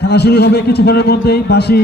খেলা শুরু হবে কিছুক্ষণের মধ্যেই, বাঁশি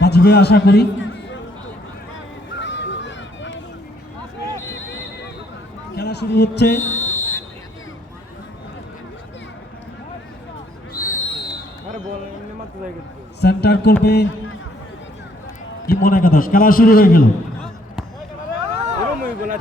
বাজবে আশা করি। খেলা শুরু হচ্ছে। সেন্টার করবে ইমন একাদশ। খেলা শুরু হয়ে গেল।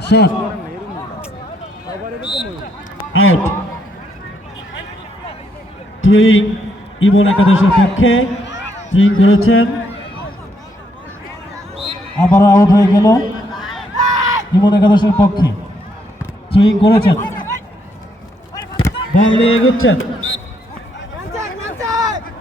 Shot out. থ্রোয়িং ইমন একাদশের পক্ষে, থ্রোয়িং করেছেন, আবার আউট হয়ে গেল ইমন একাদশের পক্ষে। থ্রোয়িং করেছেন, বল নিয়ে এগোচ্ছেন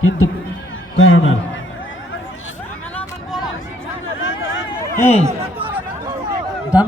কিন্তু কর্নার। এই ডান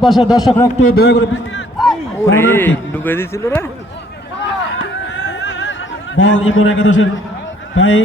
পাশের দর্শকরা একটু দয়া করে ঢুকে দিয়েছিল রে। বল ইমন একাদশের পায়ে।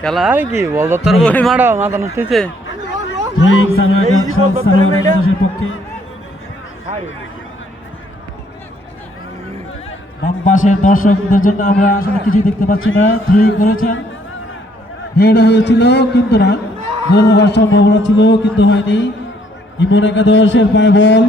খেলা আর কি বল দত্তর বই মারো, মাথা নষ্ট হয়েছে। বাম পাশের দর্শকদের জন্য আমরা আসলে কিছু দেখতে পাচ্ছি না। থ্রোয়িং করেছেন, হেড হয়েছিল কিন্তু না, গোল হওয়ার সম্ভাবনা ছিল কিন্তু হয়নি। ইমন একাদশের পায়ে বল,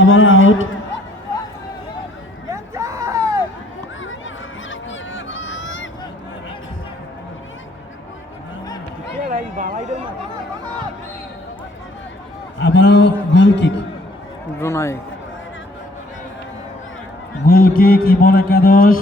আবার আউট। আবারও গোল কিক, গোল কিক ইমন একাদশ।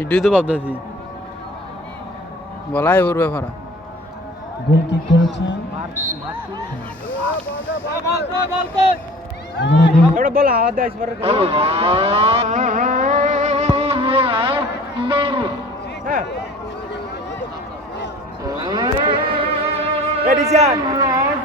এটাই তো ভাবতেছি, বলাই ওর ব্যাপার। গোল কিক করেছেন, বল হাওয়া দেয়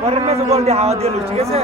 পরের ম্যাচে বল দিয়ে হাওয়া দিয়ে ঠিক আছে।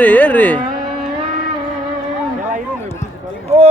রে রে ও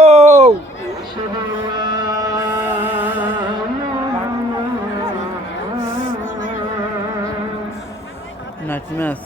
নাইস ম্যাচ।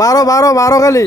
বারো বারো বারো খালি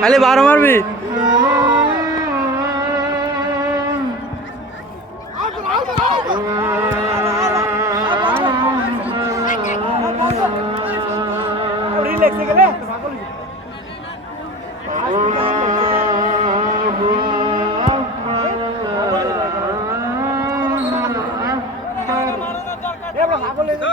খালি 12 মারবি।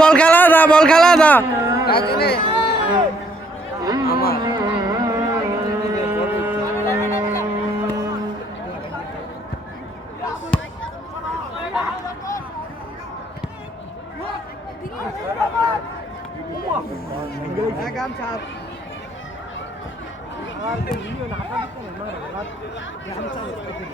বল খেলা দা, বল খেলা দা।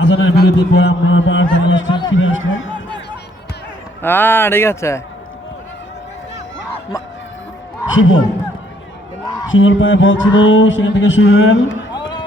আজানের বিরতির পর আমরা আবার বাংলাদেশে ফিরে আসলাম। হ্যাঁ ঠিক আছে। শুভর পায়ে বল ছিল, সেখান থেকে সুহেল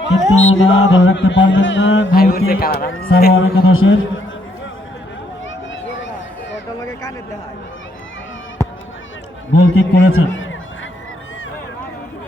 কিন্তু না, ধরে রাখতে পারলেন না। সালোয়ার একাদশের গোল কিক করেছেন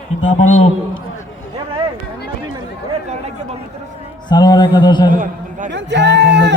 কিন্তু আবারও সালোয়ার একাদশের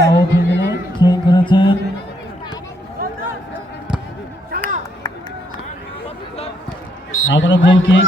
আউট হয়ে গেল। থ্রোয়িং করেছেন আবারও গোল কিক,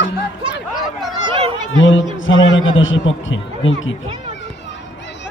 গোল সালোয়ার একাদশের পক্ষে গোল কিক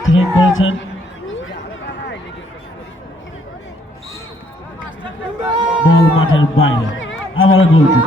ঠিক করেছেন। বল মাঠের বাইরে, আবারও গোল কিক।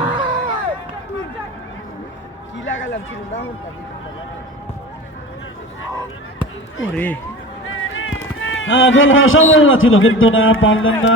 গোল হওয়ার সম্ভাবনা ছিল কিন্তু না, পারলেন না।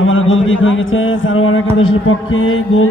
আবার গোল কিক হয়ে গেছে সালোয়ার একাদশের পক্ষে গোল।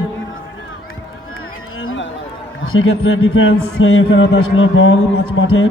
সেক্ষেত্রে ডিফেন্স হয়ে ফেরত আসলো বল মাঝ মাঠে।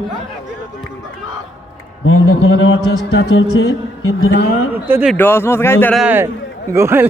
বল দখলে নেওয়ার চেষ্টা চলছে কিন্তু না, তুই ডস মস খাই দাঁড়ায় গোল।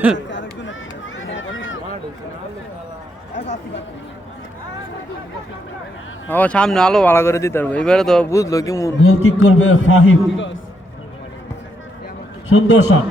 ও সামনে আলো ভালো করে দিতে পারবো, এবারে তো বুঝলো কি মন। গোল কিক করবে ফাহিম, সুন্দর শট,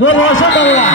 গোল হওয়ার সম্ভাবনা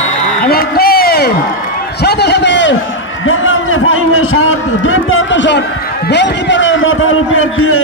এবং গোল। সাথে সাথে বললাম যে ফাহিমের শট, দুর্দান্ত শট, গোলকিপারের মাথার উপর দিয়ে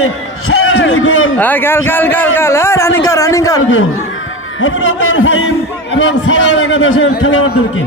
সরাসরি গোল। গাল গাল গাল গাল, রানিং কর রানিং কর। গোল। অভিনন্দন ফাহিম এবং সালোয়ার একাদশের খেলোয়াড়দেরকে।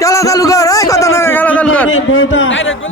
খেলা চালু কর, কত টাকা খেলা চালু কর। বলটা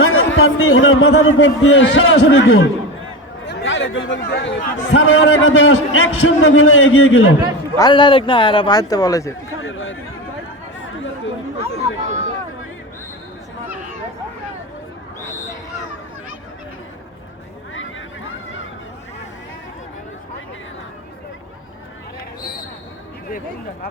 লাগাম পাননি, ওনার মাথার উপর দিয়ে সরাসরি গোল। সালোয়ার একাদশ 1-0 গোলে এগিয়ে গেল। আর ডাইরেক্ট না, এরা বাইরতে বলেছে।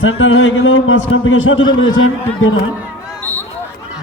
সেন্টার হয়ে গেল, মাঝখান থেকে সচেতন মেরেছেন কিন্তু না,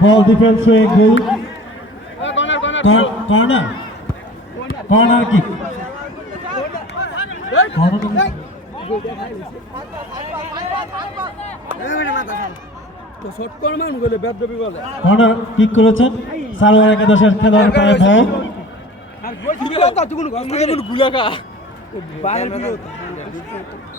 বল ডিফেন্স হয়ে goal. Corner, corner kick, corner kick করেছেন সালোয়ার একাদশের খেলোয়াড় পায়ে বল।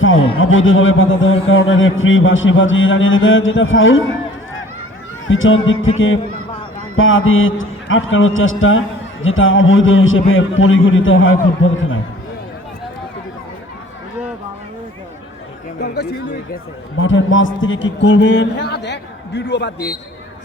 ফাউল, অবৈধভাবে বাধা দেওয়ার কারণে রেফারি বাঁশি বাজিয়ে জানিয়ে দেবে যেটা ফাউল। পিছন দিক থেকে পা দিয়ে আটকানোর চেষ্টা, যেটা অবৈধ হিসেবে পরিগণিত হয় ফুটবল খেলায়। মাঠের মাঝ থেকে কিক করবেন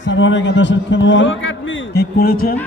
সালোয়ার একাদশের খেলোয়াড়, কিক করেছেন,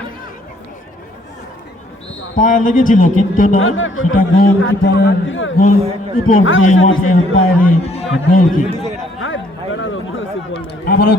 পায়ে লেগেছিল কিন্তু না, সেটা গোল কিপারের গোল উপর দিয়ে মাঠের বাইরে গোল কিক। আবারও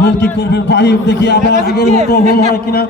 গোল কিক করবেন ফাহিম, দেখি আবার আগের মতো গোল হয় কিনা।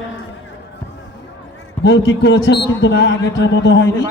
গোল কিক করেছেন কিন্তু না, আগেরটার মতো হয়নি,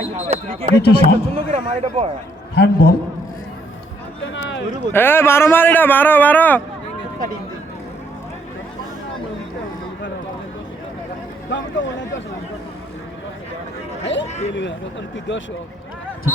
নিচু শট, হ্যান্ডবল। 12 মার, এটা 12।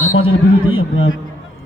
নামাজের বিরতি আমরা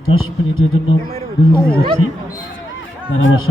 10 মিনিটের জন্য বিরতি যাচ্ছি ধারাভাষ্য।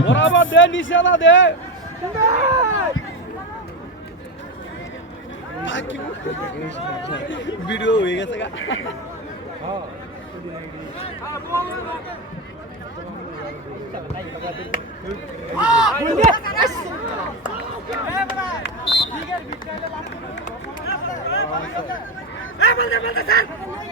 ভিডিও হয়ে গেছে।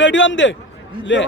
মিডিয়াম দে ले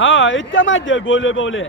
हाँ इतना मत दे गोले बोले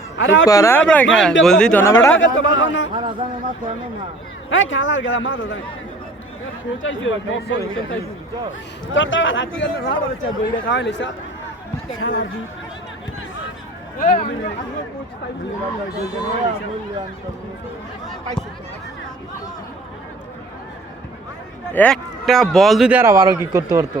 একটা বল যদি আর আবারও কি করতে পারতো,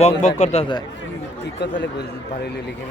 বক বক করতেছে কি কথা বলছি পারিলে লিখে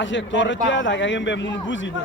আসে তোর চেয়ে দেখা গেম বুঝি না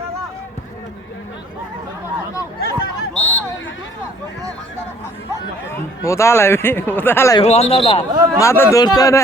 কোথায় লাগবে অন্যটা মাথা ধরছে না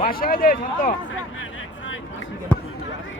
বাসায় দে শান্ত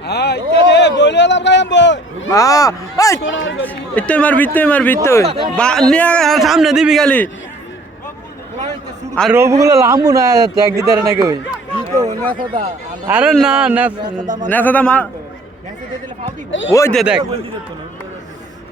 হ্যাঁ ইত্যাদি বলে দাও গায়াম বই ইত্তে মার ভিত্তে সামনে দিবি খালি আর রোবগুলো লাম্বু না যাচ্ছে এক দিতে নাকি ওই আরে না নেশাটা মা ওই দে দেখ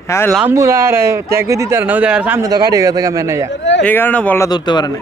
হ্যাঁ লাম্বু না আর চেক দিতে না আর সামনে তো গাড়ি গেছে মেনে এই কারণে বলটা ধরতে পারে না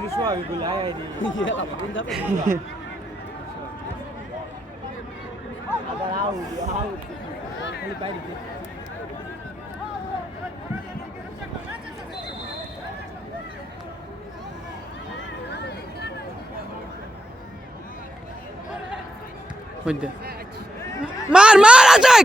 মার আছে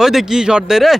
ওই দে কি শট দে রে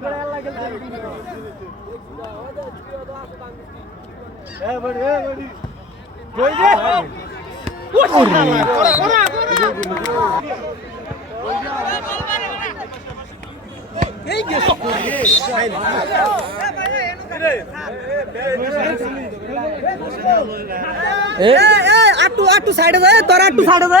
আটু সাইডে দে তোর আটু সাইডে দে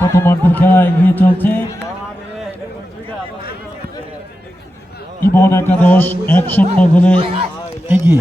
প্রথমার্ধের খেলা এগিয়ে চলছে ইবন একাদশ 1-0 গোলে এগিয়ে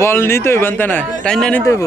বল নিতে হইব না টাইম না নিতে হইব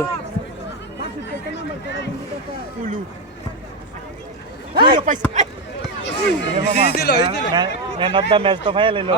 ম্যান অফ দা ম্যাচ তো ভাই লইলো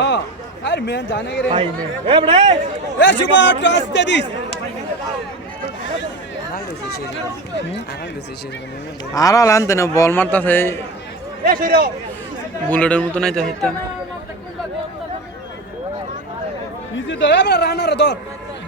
আরে ম্যান জানে রে ভাই নে এ বড়ে এ শুভ তো আসতে দিস আর আনতে না বল মারতাছে বুলেটের মতো নাইতে থাকতাম নিজে ধরে আমরা রানার ধর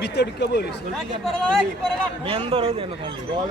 ভিতরে ঢুকে বলিস ম্যান ধর হই না খালি বল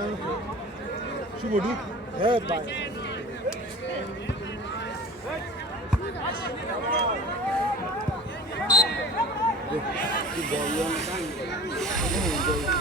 শুভ ঢুক হে ভাই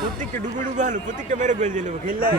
প্রত্যেকটা ডুবে আলো প্রত্যেকটা মেরে গোল দিল খেললা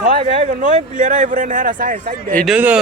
ছয় গায় নয় প্লেয়ার আই পরে না সাইড সাইড এইটা তো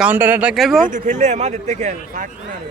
কাউন্টার অ্যাটাক আইবো তো খেললে আমাদের তে খেল ফাক না রে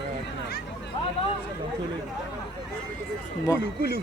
কুলু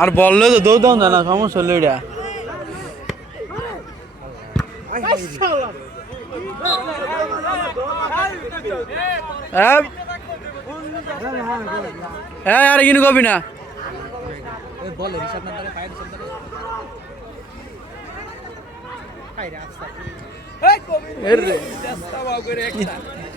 আর বললে তো দৌড় দাও না সমস্যা হলো এটা আর কিনু কবি না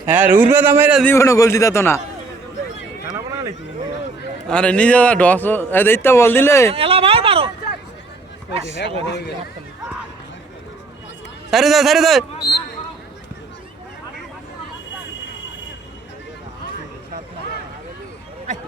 হ্যাঁ উড়বে দামাইরা দিব না গোল দিতা তো না আরে নিজে ডস এইটা বল দিলে সারি দে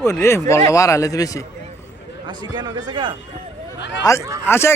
ওরে বল বাড়ালে তো বেশি আসি কেন গেছে গা আসে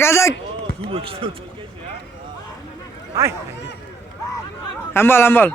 হাম্বল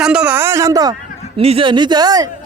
শান্ত শান্ত নিচে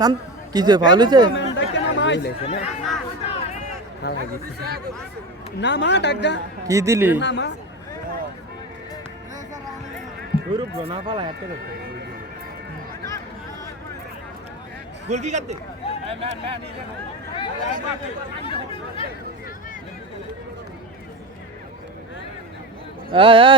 শান্ত কিছে ফাউল হইছে না মা ডাকদা কি দিলি না মা গরুপ না পালা হাতে গোল কি করতে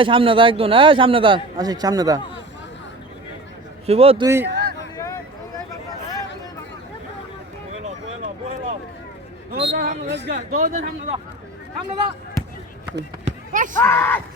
সামনে দা একদম সামনে দা আসিক সামনে দা শুভ তুই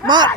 মার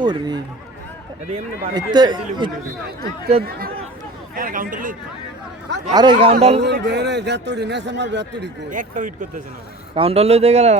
ওরে আরে কাউন্টার একটা উইট করতেছে না কাউন্টার লইতে গেলে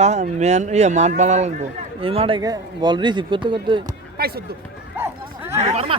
ম্যান মাঠ বালা লাগবো এই মাঠে বল রিসিভ করতে করতে পাইছ তো বারমা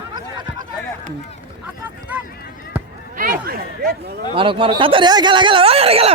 মারক মারক তাড়াতাড়ি খেলা খেলা খেলা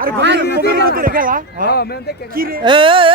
আরে ভিতরে খেলা হ্যাঁ मैं देख কি রে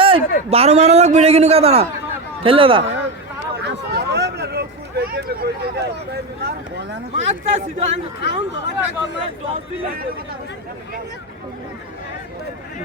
এই 12 মারা লাগবে এটা কিন্তু কথা না খেলে দা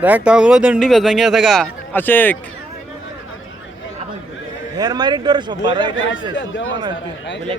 দেখ তো ওই দন্ডি বেশ ভেঙে থাকা আশেক হেয়ার মাইরের ডরে সব বার এটা আছে দেওয়া না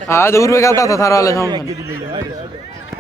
হ্যাঁ দৌড়বে খেলতা তো সারা হলে সামনে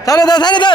সারে দে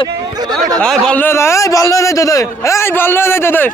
এই বল দে এই বল দে তো দে এই বল দে তো দে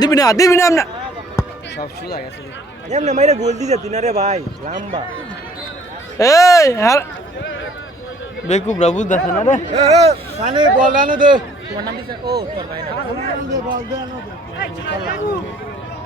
দিবি না আপনি সব সুজা গেছে এমনে মাইরে গোল দি যেতি না রে ভাই লম্বা এই হ্যাঁ বেকুব রাবু দাস না রে সানে বল আনো দে তোমার নাম দিছে ও তোর ভাই না বল দে আনো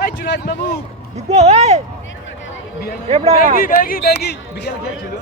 এই জুনাইদ বাবু দুকো এই এবড়া বেগি বিকেল খেলছিল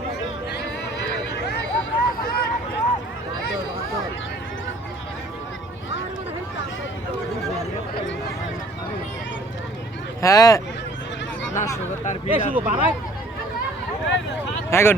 হ্যাঁ না শুভ তার বিয়ে শুভ বানাই হ্যাঁ গো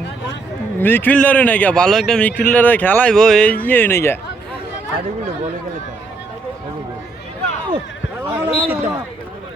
মিডফিল্ডারে নাকি ভালো একটা মিডফিল্ডারে খেলাইবো এই ইয়ে নাকি সাদিগুলো বলে গেলে তো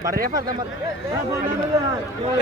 বারে রেফার দামার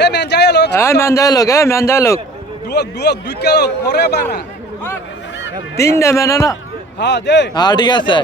এ ম্যান যায় লোক দুক দুই কে লোক পরে বানা তিনটা ম্যান না হ্যাঁ দে হ্যাঁ ঠিক আছে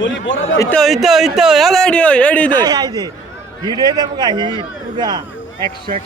গলি বড় ইতো এলা এডি দে হিট হয়ে দেবো গা হিট পুরা 100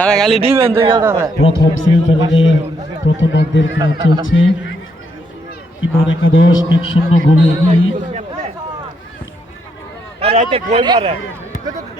আরে খালি ডিফেন্স হয়ে গেছে প্রথম সেমিফাইনালে প্রথম অর্ধের খেলা চলছে ইমন একাদশ 1-0 গোলে এগিয়ে আরে আইতে গোল মারে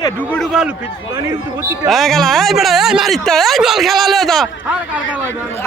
এ ডুবু লুকি পানির ভিতর ভর্তি এই খেলা এই বেটা এই মারিতা এই বল খেলা লে তা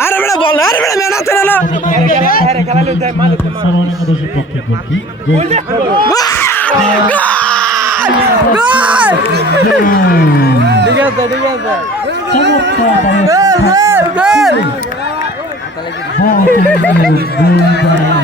আরে বেটা বল আরে বেটা মেন আছে না আরে খেলা লই দেয় মাল সালোয়ার একাদশের পক্ষে গোলটি গোল ঠিক আছে চমৎকার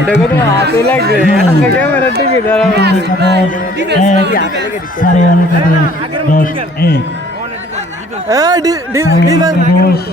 দেখো তো হাতে লাগবে ক্যামেরা টিকে দাঁড়াও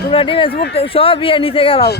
তোমরা ডিফেন্স মুক্ত সব ইয়ে নিচে গেলাও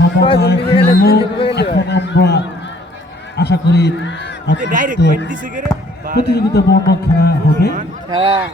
আশা করি প্রতিযোগিতাপূর্ণ খেলা হবে হ্যাঁ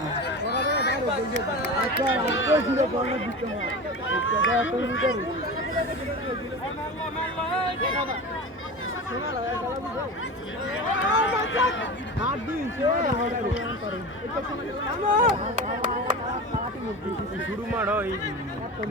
শুরু মারো এই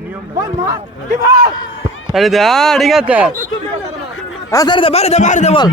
নিয়ম আরে দা ঠিক আছে আরে দে বাড়ি দে বল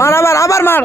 মার আবার মার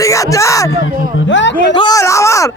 ঠিক আছে গোল আবার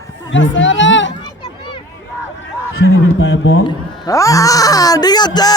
শরীফের পায়ে বল ঠিক আছে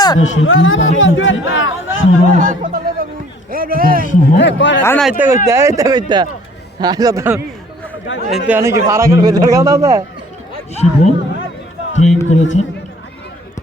আর না ইতে কইতে আচ্ছা তো এতে অনেক ভাড়া করে বেজার কথা আছে শুভ ট্রেন করেছেন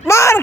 মার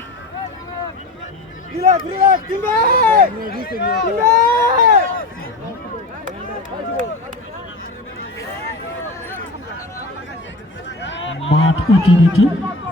মাঠ উঁচু নিচু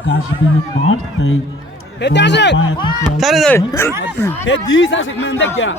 গাছবিহীন মাঠ তাই ছাড়ে দে এ দিস আছে মেন দেখ গয়া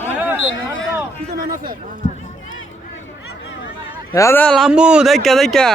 দাদা লাম্বু দেখা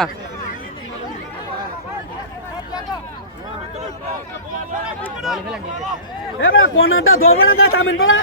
এবার কোনাটা ধরবে না দা তামিন বলা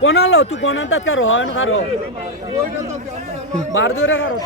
কোনা লো তুই কোনাটা কারো হয় না কারো বার ধরে কারো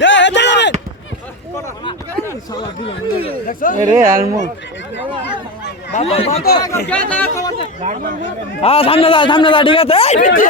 দে এটা যাবে রে আলমু সামনে দা ঠিক আছে এই পিছে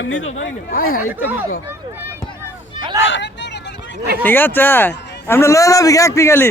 আমি তো জানি না আয় হ্যাঁ ইতে কি ঠিক আছে আমরা লয়ে যাবি এক পিগালি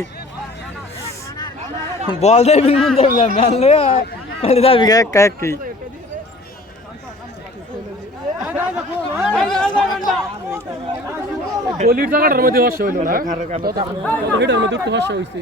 বল দেই বিন দেই ম্যান লয়ে যাবি এক কি পলির জায়গাটার মধ্যে হর্ষ হইলো না এটার মধ্যে একটু হর্ষ হইছে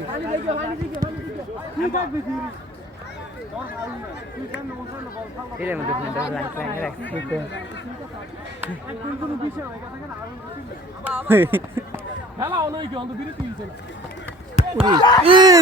খেলা অনেক কি অন্ত বিরতি হইছে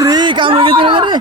রে কাম হয়ে গেছে রে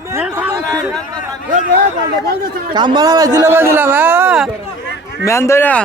কাম বানালা দিল কই দিলাম হ্যাঁ ম্যান দইরা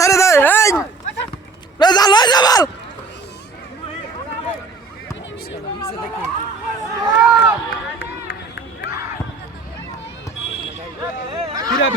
ছাড়ে দাও এই লে যা লই যা বল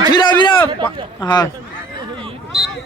ফিরা হ্যাঁ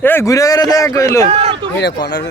এ ঘুরে ঘুরে দেখ কইলো এটা কর্নার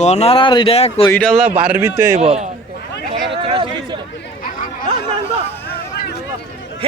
কর্নার আর এটা কইডালা বারবিতে বল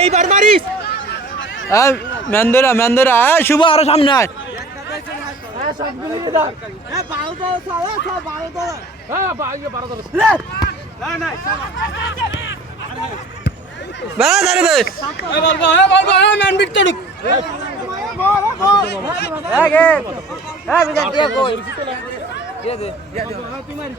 এইবার মারিস মেন্দরা শুভ আরো সামনে আয় দাঁড়িয়ে দে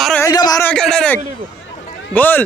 বারো এইটা 12 একে ডাইরেক্ট গোল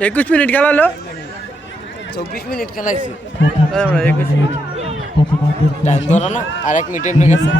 21 মিনিট খেলালো 24 মিনিট খেলাইছি 21 মিনিট টাইম ধরা না আর 1 মিনিট এমনি গেছে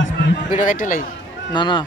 ভিডিও কাটতে লাই না